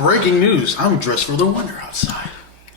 breaking news. I'm dressed for the winter outside.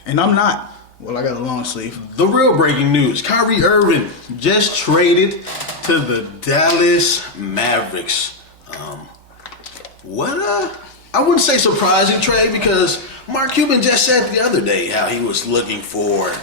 And I'm not. Well, I got a long sleeve. The real breaking news. Kyrie Irving just traded to the Dallas Mavericks. I wouldn't say surprising trade because Mark Cuban just said the other day how he was looking for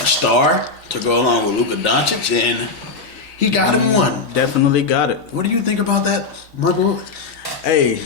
a star to go along with Luka Doncic, and he got him one. Definitely got it. What do you think about that, Marco? Hey,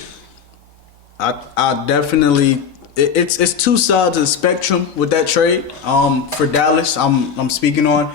I definitely. It's two sides of the spectrum with that trade. For Dallas, I'm speaking on.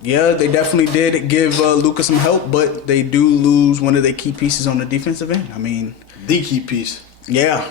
Yeah, they definitely did give Luka some help, but they do lose one of their key pieces on the defensive end. I mean, the key piece. Yeah,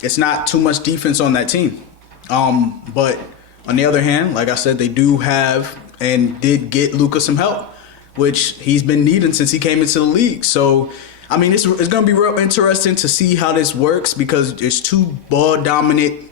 it's not too much defense on that team. But on the other hand, like I said, they do have and did get Luka some help, which he's been needing since he came into the league. So, I mean, it's going to be real interesting to see how this works because there's two ball-dominant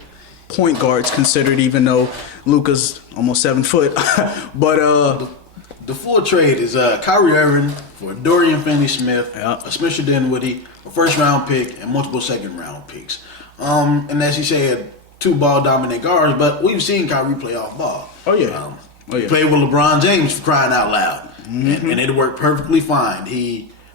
point guards considered, even though Luka's almost 7 foot. But the full trade is Kyrie Irving for Dorian Finney-Smith, Yep. a Spencer Dinwiddie, a first-round pick, and multiple second-round picks. And as you said, two ball-dominant guards, but we've seen Kyrie play off ball. Oh, yeah. He played with LeBron James for crying out loud, and it worked perfectly fine. He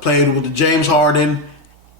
played with the James Harden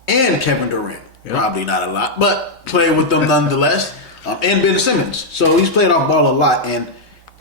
and Kevin Durant. Yep. Probably not a lot, but played with them nonetheless. And Ben Simmons. So he's played off ball a lot, and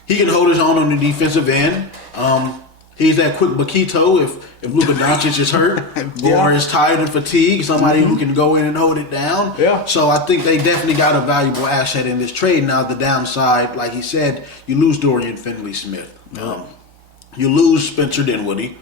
he can hold his own on the defensive end. He's that quick Bakito if Luka Doncic is hurt or is tired and fatigued, somebody who can go in and hold it down. Yeah. So I think they definitely got a valuable asset in this trade. Now the downside, like he said, you lose Dorian Finney-Smith. You lose Spencer Dinwiddie.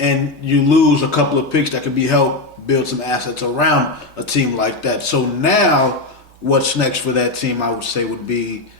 And you lose a couple of picks that could be helped build some assets around a team like that. So now what's next for that team, I would say, would be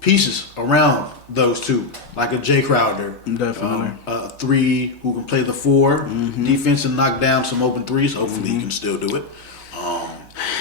pieces around those two, like a Jay Crowder, Definitely. a three who can play the 4 defense and knock down some open threes. Hopefully he can still do it.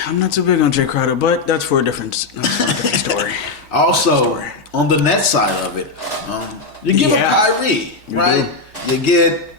I'm not too big on Jay Crowder, but that's for a different story. Also, on the net side of it, you give him Kyrie, right? You get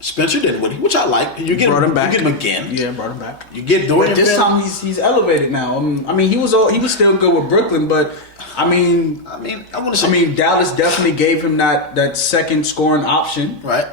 Spencer Dinwiddie, which I like. You get him back. You get him again. Yeah, brought him back. You get Dorian. But this time he's elevated now. I mean, he was still good with Brooklyn, but I want to say. Dallas definitely gave him that second scoring option, right?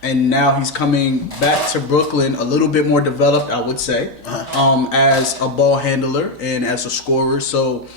And now he's coming back to Brooklyn a little bit more developed, I would say, as a ball handler and as a scorer. So,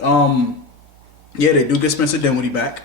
yeah, they do get Spencer Dinwiddie back.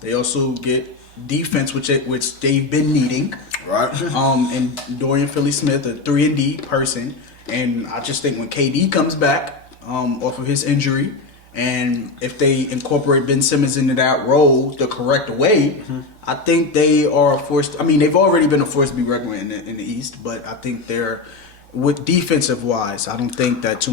They also get defense, which they've been needing, right? And Dorian Finney-Smith, a 3-and-D person, and I just think when KD comes back off of his injury, and if they incorporate Ben Simmons into that role the correct way, I think they are a force. I mean, they've already been a force to be reckoned in the East, but I think they're with defensive wise. I don't think that too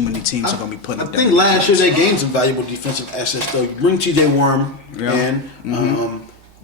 many teams are going to be putting. I think last year they gained some valuable defensive assets. Though you bring T.J. Warren in.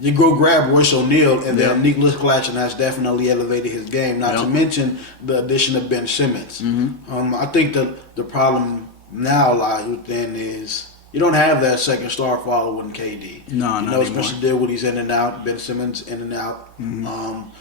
You go grab Royce O'Neal, and then Nicholas Claxton has definitely elevated his game. Not to mention the addition of Ben Simmons. I think the problem now lies within is you don't have that second star following KD. No, not anymore. Spencer Dinwiddie's in and out, Ben Simmons in and out.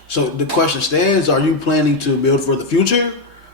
So the question stands: are you planning to build for the future,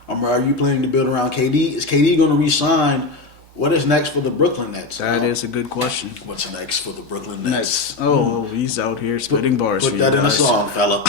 or are you planning to build around KD? Is KD going to re-sign? What is next for the Brooklyn Nets? That is a good question. What's next for the Brooklyn Nets? Oh, he's out here spitting bars. Put that in a song, fella.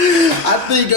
I think,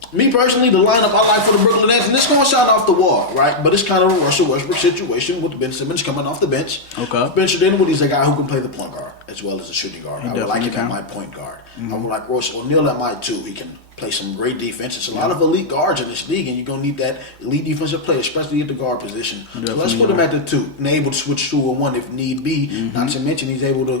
me personally, the lineup I like for the Brooklyn Nets, and this going to sound off the wall, right? But it's kind of a Russell Westbrook situation with Ben Simmons coming off the bench. Okay. Spencer Dinwiddie's a guy who can play the point guard as well as the shooting guard. He I would like him can. at my point guard. I would like Royce O'Neal at my 2. He can play some great defense. There's a lot of elite guards in this league, and you're going to need that elite defensive player, especially at the guard position. So let's put him at the 2, and able to switch to a 1 if need be. Not to mention he's able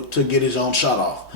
to get his own shot off.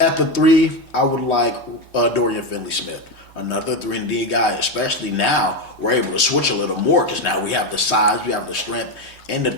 At the 3, I would like Dorian Finney-Smith. Another 3-and-D guy, especially now we're able to switch a little more because now we have the size, we have the strength, and the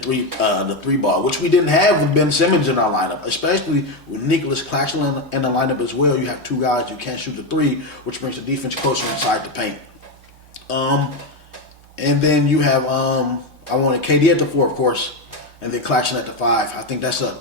three ball, which we didn't have with Ben Simmons in our lineup, especially with Nicholas Claxton in the lineup as well. You have 2 guys who can't shoot the 3, which brings the defense closer inside the paint. And then you have I wanted KD at the 4, of course, and then Claxton at the 5. I think that's a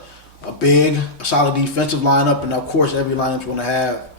solid defensive lineup, and of course every lineup's going to have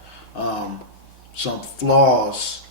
some flaws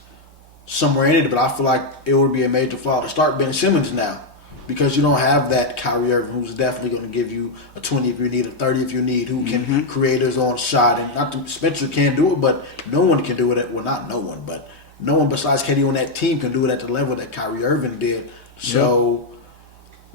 somewhere in it, but I feel like it would be a major flaw to start Ben Simmons now because you don't have that Kyrie Irving who's definitely going to give you a 20 if you need, a 30 if you need, who can create his own shot. And not to, Spencer can do it, but no one can do it. Well, not no one, but no one besides KD on that team can do it at the level that Kyrie Irving did. So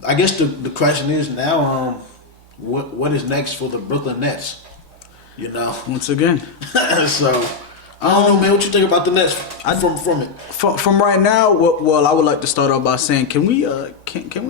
I guess the question is now, what is next for the Brooklyn Nets? You know, once again. So I don't know, man. What you think about the Nets from it? From right now, well, I would like to start off by saying, can we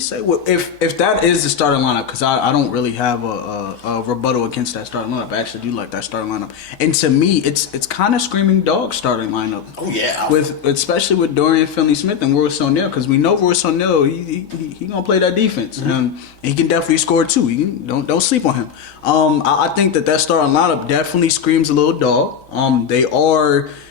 say if that is the starting lineup? Because I don't really have a rebuttal against that starting lineup. I actually do like that starting lineup, and to me, it's kind of screaming dog starting lineup. Oh yeah, especially with Dorian Finney-Smith and Royce O'Neal, because we know Royce O'Neal he gonna play that defense, and he can definitely score too. Don't sleep on him. I think that starting lineup definitely screams a little dog. They are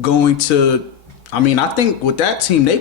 going to. I mean, I think with that team, they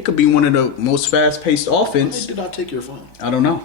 could be one of the most fast-paced offense. Did I take your phone? I don't know.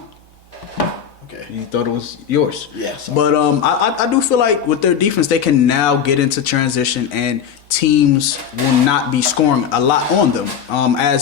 Okay. You thought it was yours. Yes. But I do feel like with their defense, they can now get into transition and teams will not be scoring a lot on them.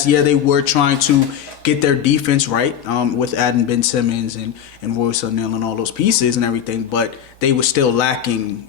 They were trying to get their defense right with adding Ben Simmons and Royce O'Neal and all those pieces and everything, but they were still lacking,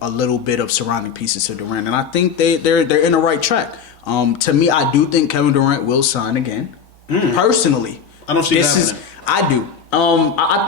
a little bit of surrounding pieces to Durant. And I think they're in the right track. To me, I do think Kevin Durant will sign again. Personally, I don't see that happening. I do. I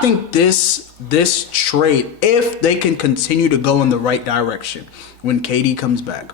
think this trade, if they can continue to go in the right direction when KD comes back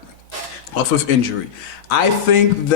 off of injury, I think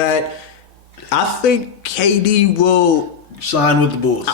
KD will sign with the Bulls.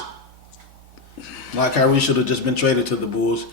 Like Kyrie should have just been traded to the Bulls.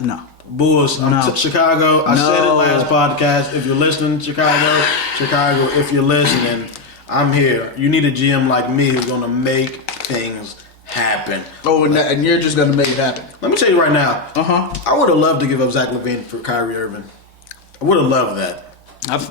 No. Bulls, Chicago. I said it last podcast. If you're listening, Chicago, if you're listening, I'm here. You need a GM like me who's going to make things happen. Oh, and you're just going to make it happen. Let me tell you right now. I would have loved to give up Zach LaVine for Kyrie Irving. I would have loved that.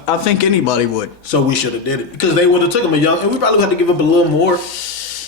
I think anybody would. So we should have did it because they would have took him and we probably had to give up a little more,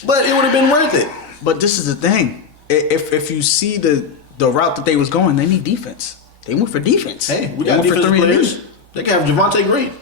but it would have been worth it. But this is the thing: if you see the route that they was going, they need defense. They went for defense. Hey, we got defensive players. They can have Javante Green.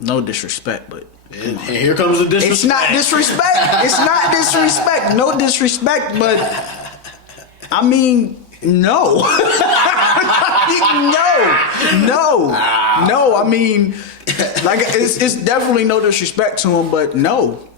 No disrespect, but and here comes the disrespect. It's not disrespect. It's not disrespect. No disrespect, but I mean, no. No. I mean, like it's definitely no disrespect to him, but no.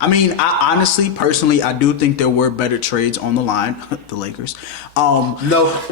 I honestly, personally, I do think there were better trades on the line. The Lakers. No, let me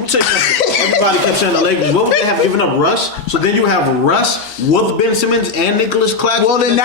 tell you something. Everybody kept saying the Lakers. What would they have given up Russ? So then you have Russ with Ben Simmons and Nicholas Claxton. Well, then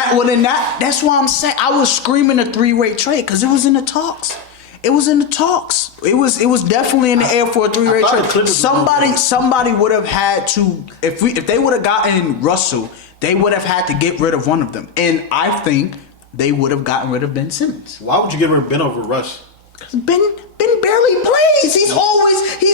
that's why I'm saying I was screaming a 3-way trade because it was in the talks. It was in the talks. It was definitely in the air for a 3-way trade. Somebody would have had to if they would have gotten Russell, they would have had to get rid of one of them. And I think they would have gotten rid of Ben Simmons. Why would you get rid of Ben over Russ? Because Ben barely plays. He's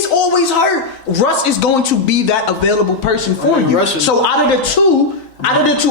always hurt. Russ is going to be that available person for you. So out of the two,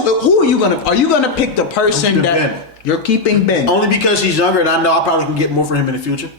who are you gonna pick the person that Ben. You're keeping Ben? Only because he's younger, and I know I probably can get more for him in the future.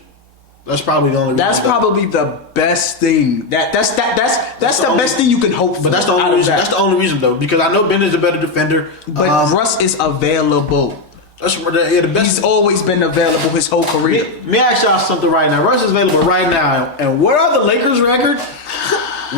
That's probably the only reason. That's probably the best thing. That's the best thing you can hope for. But that's the only reason. That's the only reason though, because I know Ben is a better defender. But Russ is available. That's the best. He's always been available his whole career. Let me ask y'all something right now. Russ is available right now, and what are the Lakers' record?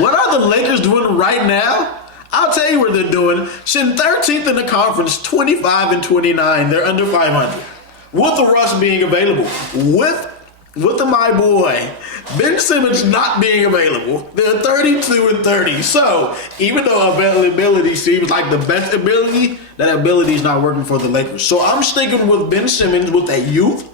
What are the Lakers doing right now? I'll tell you what they're doing. Sitting 13th in the conference, 25-29. They're under 500. With the Russ being available, with my boy Ben Simmons not being available, they're 32-30. So even though availability seems like the best ability, that ability is not working for the Lakers. So I'm sticking with Ben Simmons with that youth,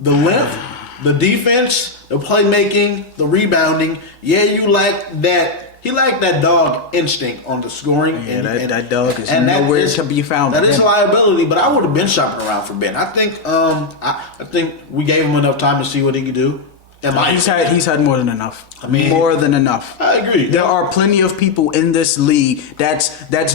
the length, the defense, the playmaking, the rebounding. Yeah, you like that. He liked that dog instinct on the scoring. Yeah, that dog is nowhere to be found. That is a liability, but I would have been shopping around for Ben. I think I think we gave him enough time to see what he could do. He's had more than enough. More than enough. I agree. There are plenty of people in this league that's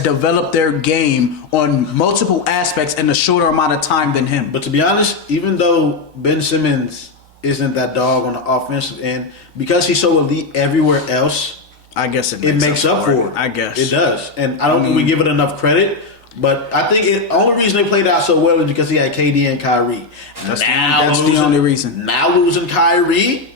developed their game on multiple aspects in a shorter amount of time than him. But to be honest, even though Ben Simmons isn't that dog on the offensive end, because he's so elite everywhere else, I guess it makes up for it. I guess it does, and I don't think we give it enough credit. But I think the only reason they played out so well is because he had KD and Kyrie. That's the only reason. Now losing Kyrie,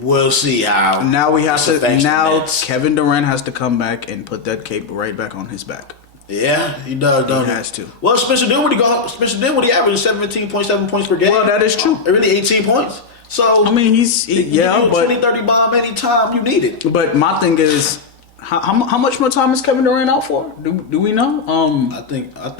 we'll see how. Now we have to. Now Kevin Durant has to come back and put that cape right back on his back. Yeah, he does. He has to. Well, Spencer Dinwiddie averaged 17.7 points per game. Well, that is true. Really, 18 points. So I mean, but 20-30 bomb anytime you need it. But my thing is, how much more time is Kevin Durant out for? Do we know? I think I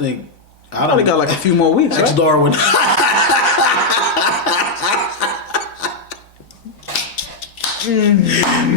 probably got like a few more weeks. Next right? Darwin.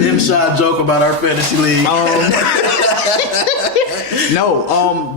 Inside joke about our fantasy league.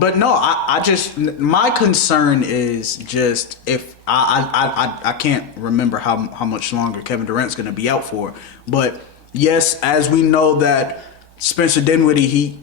But no, I just, my concern is just if I can't remember how much longer Kevin Durant's going to be out for, but yes, as we know that Spencer Dinwiddie, he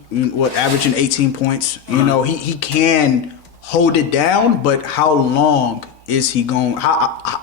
averaging 18 points, he can hold it down, but how long is he going?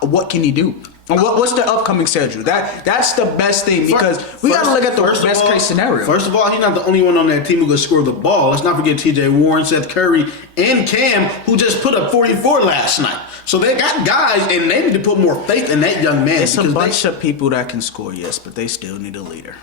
What can he do? And what's the upcoming schedule? That's the best thing because we got to look at the best case scenario. First of all, he's not the only one on that team who can score the ball. Let's not forget T.J. Warren, Seth Curry, and Cam, who just put up 44 last night. So they got guys, and they need to put more faith in that young man. It's a bunch of people that can score, yes, but they still need a leader.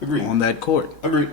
Agreed. On that court. Agreed.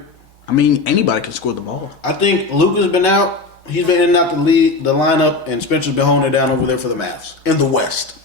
I mean, anybody can score the ball. I think Luka's been out. He's been in and out the lineup, and Spencer's been holding it down over there for the Mavs in the West.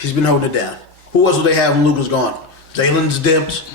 He's been holding it down. Who else would they have when Luka's gone? Jalen's dipped.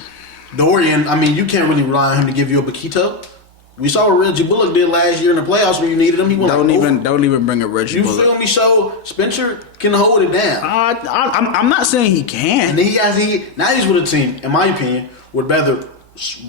Dorian, I mean, you can't really rely on him to give you a Bakito. We saw what Reggie Bullock did last year in the playoffs when you needed him. He went don't even bring a Reggie Bullock. You feel me? So Spencer can hold it down. I'm not saying he can. And now he's with a team, in my opinion, with better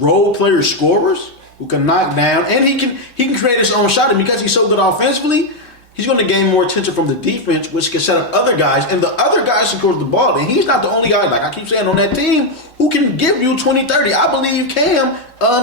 role player scorers who can knock down, and he can create his own shot. And because he's so good offensively, he's going to gain more attention from the defense, which can set up other guys, and the other guys score the ball. And he's not the only guy, like I keep saying, on that team who can give you 20-30. I believe Cam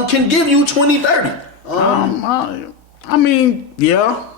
can give you 20-30. I mean, yeah.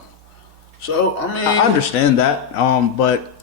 So I mean, I understand that, but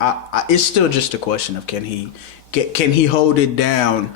it's still just a question of can he hold it down?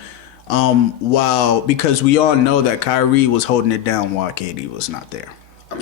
Because we all know that Kyrie was holding it down while KD was not there.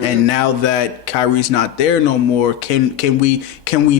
And now that Kyrie's not there no more, can we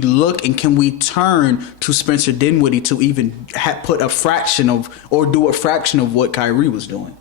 look and can we turn to Spencer Dinwiddie to even put a fraction of or do a fraction of what Kyrie was doing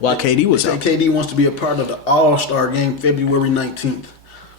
while KD was out? KD wants to be a part of the All-Star game February 19th.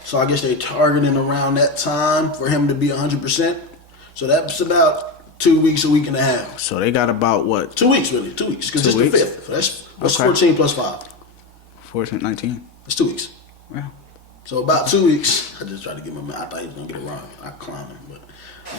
So I guess they're targeting around that time for him to be 100%. So that's about 2 weeks, a week and a half. So they got about what? 2 weeks, really. 2 weeks. Because it's the 5th. So that's okay. 14 plus 5. 14, 19. It's 2 weeks. Yeah. So about 2 weeks. I just tried to get my math. I thought he was going to get it wrong. I clowned him.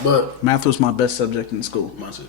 But math was my best subject in school. Mine's it.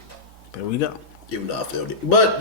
There we go. Even though I failed it. But,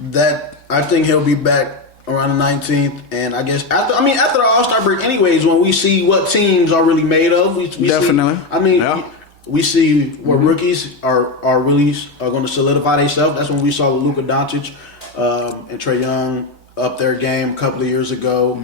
that I think he'll be back around the 19th. And I guess after the All-Star break anyways, when we see what teams are really made of. We Definitely. We see what rookies are really going to solidify themselves. That's when we saw Luka Doncic and Trae Young up their game a couple of years ago.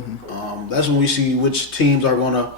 That's when we see which teams are going to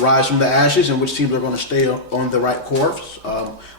rise from the ashes and which teams are going to stay on the right course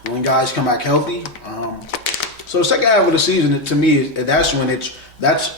when guys come back healthy. So the second half of the season, to me, that's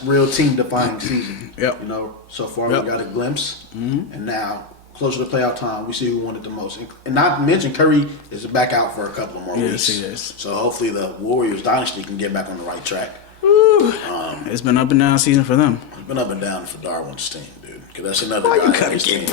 real team defining season. Yep. So far we got a glimpse, and now closer to playoff time, we see who won it the most. And not to mention, Curry is back out for a couple of more weeks. Yes, he is. So hopefully the Warriors dynasty can get back on the right track. It's been up and down season for them. It's been up and down for Darwin's team, dude. Because that's another guy on his team.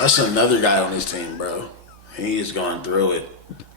That's another guy on his team, bro. He's going through it.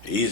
He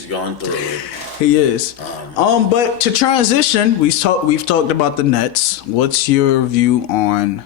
is. But to transition, we've talked about the Nets. What's your view on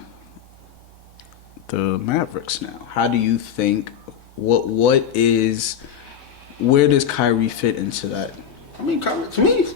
the Mavericks now? How do you think? Where does Kyrie fit into that? Kyrie, to me.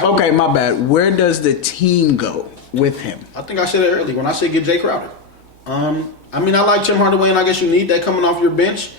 Okay, my bad. Where does the team go with him? I think I said it earlier when I said get Jay Crowder. I like Tim Hardaway, and I guess you need that coming off your bench.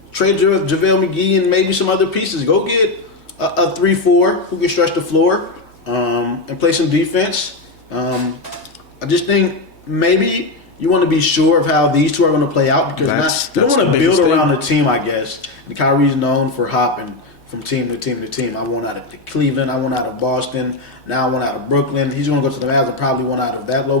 Trade JaVale McGee and maybe some other pieces. Go get a 3-4 who can stretch the floor and play some defense. I just think maybe you want to be sure of how these two are going to play out because you don't want to build around a team, I guess. And Kyrie's known for hopping from team to team to team. I want out of Cleveland. I want out of Boston. Now I want out of Brooklyn. He's going to go to the Mavs and probably want out of that low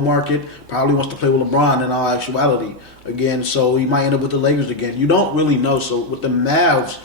market. Probably wants to play with LeBron in all actuality again. So he might end up with the Lakers again. You don't really know. So with the Mavs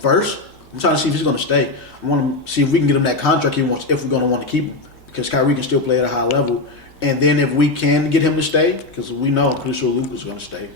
first, I'm trying to see if he's going to stay. I want to see if we can get him that contract he wants if we're going to want to keep him. Because Kyrie can still play at a high level. And then if we can get him to stay, because we know I'm pretty sure Luka's going to stay.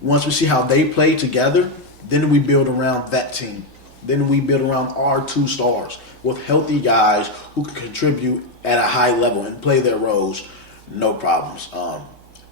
Once we see how they play together, then we build around that team. Then we build around our 2 stars with healthy guys who can contribute at a high level and play their roles, no problems.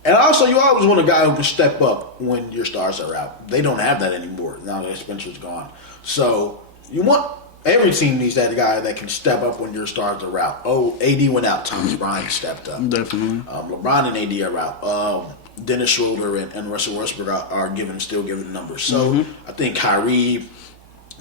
And also, you always want a guy who can step up when your stars are out. They don't have that anymore now that Spencer's gone. So you want every team needs that guy that can step up when your stars are out. Oh, AD went out. Thomas Bryant stepped up. Definitely. LeBron and AD are out. Dennis Schroeder and Russell Westbrook are still giving numbers. So I think Kyrie,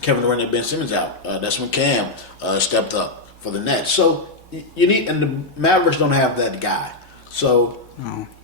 Kevin Durant, and Ben Simmons out. That's when Cam stepped up for the Nets. So you need, and the Mavericks don't have that guy. So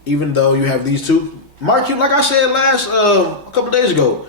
even though you have these two, Mark Cuban, like I said a couple days ago,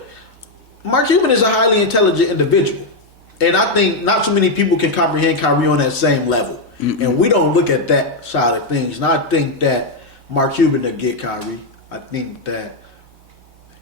Mark Cuban is a highly intelligent individual, and I think not too many people can comprehend Kyrie on that same level. And we don't look at that side of things. And I think that Mark Cuban to get Kyrie. I think that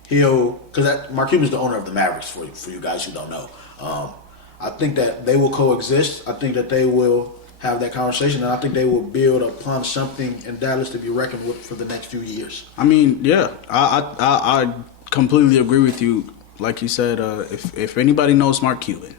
because Mark Cuban's the owner of the Mavericks, for you guys who don't know. I think that they will coexist. I think that they will have that conversation, and I think they will build upon something in Dallas to be reckoned with for the next few years. I mean, yeah, I completely agree with you. Like you said, if anybody knows Mark Cuban,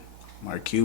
he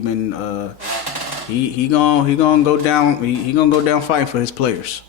gonna go down. He gonna go down fighting for his players.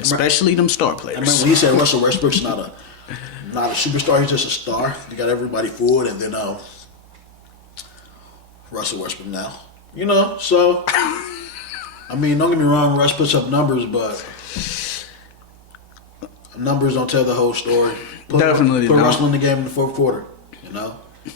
Especially them star players. I remember when he said Russell Westbrook's not a superstar, he's just a star. He got everybody fooled, and then Russell Westbrook now. So I mean, don't get me wrong, Russ puts up numbers, but numbers don't tell the whole story. Put Russell in the game in the fourth quarter.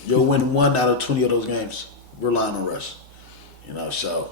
You'll win 1 out of 20 of those games. We're relying on Russ. So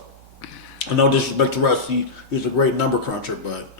no disrespect to Russ, he's a great number cruncher, but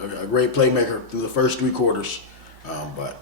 a great playmaker through the first 3 quarters. But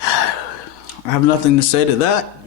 I have nothing to say to that.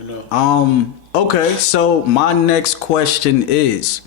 Okay, so my next question is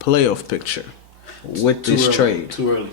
playoff picture with this trade. Too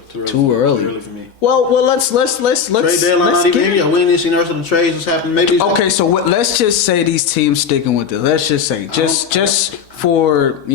early for me. Well, let's trade deadline not even here. We ain't seen the rest of the trades that's happening. Maybe. Okay, so let's just say these teams sticking with it. Let's just say just for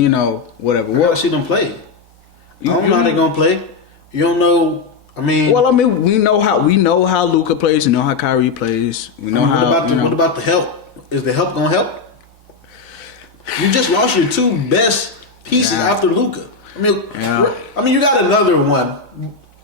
whatever. I gotta see them play. I don't know how they're gonna play. You don't know. I mean, we know how Luka plays. We know how Kyrie plays. We know what about the help? Is the help gonna help? You just lost your 2 best pieces after Luka. I mean, you got another one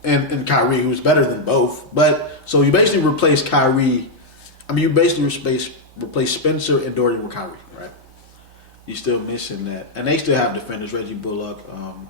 in Kyrie who's better than both. But so you basically replace Kyrie. I mean, you basically replace Spencer and Dorian with Kyrie, right? You're still missing that, and they still have defenders: Reggie Bullock,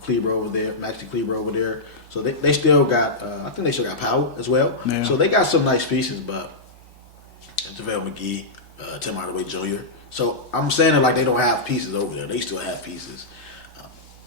Kleber over there, Maxi Kleber over there. So they still got. I think they still got Powell as well. Yeah. So they got some nice pieces, but JaVale McGee, Tim Hardaway Jr. So I'm saying it like they don't have pieces over there. They still have pieces.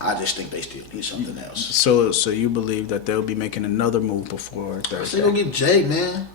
I just think they still need something else. So you believe that they'll be making another move before Thursday? They're gonna get Jay, man.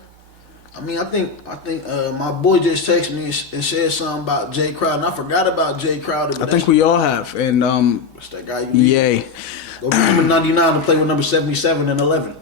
I mean, I think my boy just texted me and said something about Jay Crowder, and I forgot about Jay Crowder. I think we all have, and what's that guy? Yay! Go get number 99 to play with number 77 and 11.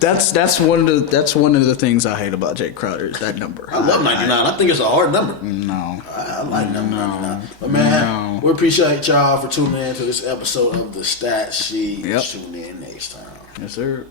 That's one of the things I hate about Jay Crowder is that number. I love 99. I think it's a hard number. No, I like number 99. But man, we appreciate y'all for tuning in to this episode of the Stat Sheet. Yep. Tune in next time. Yes, sir.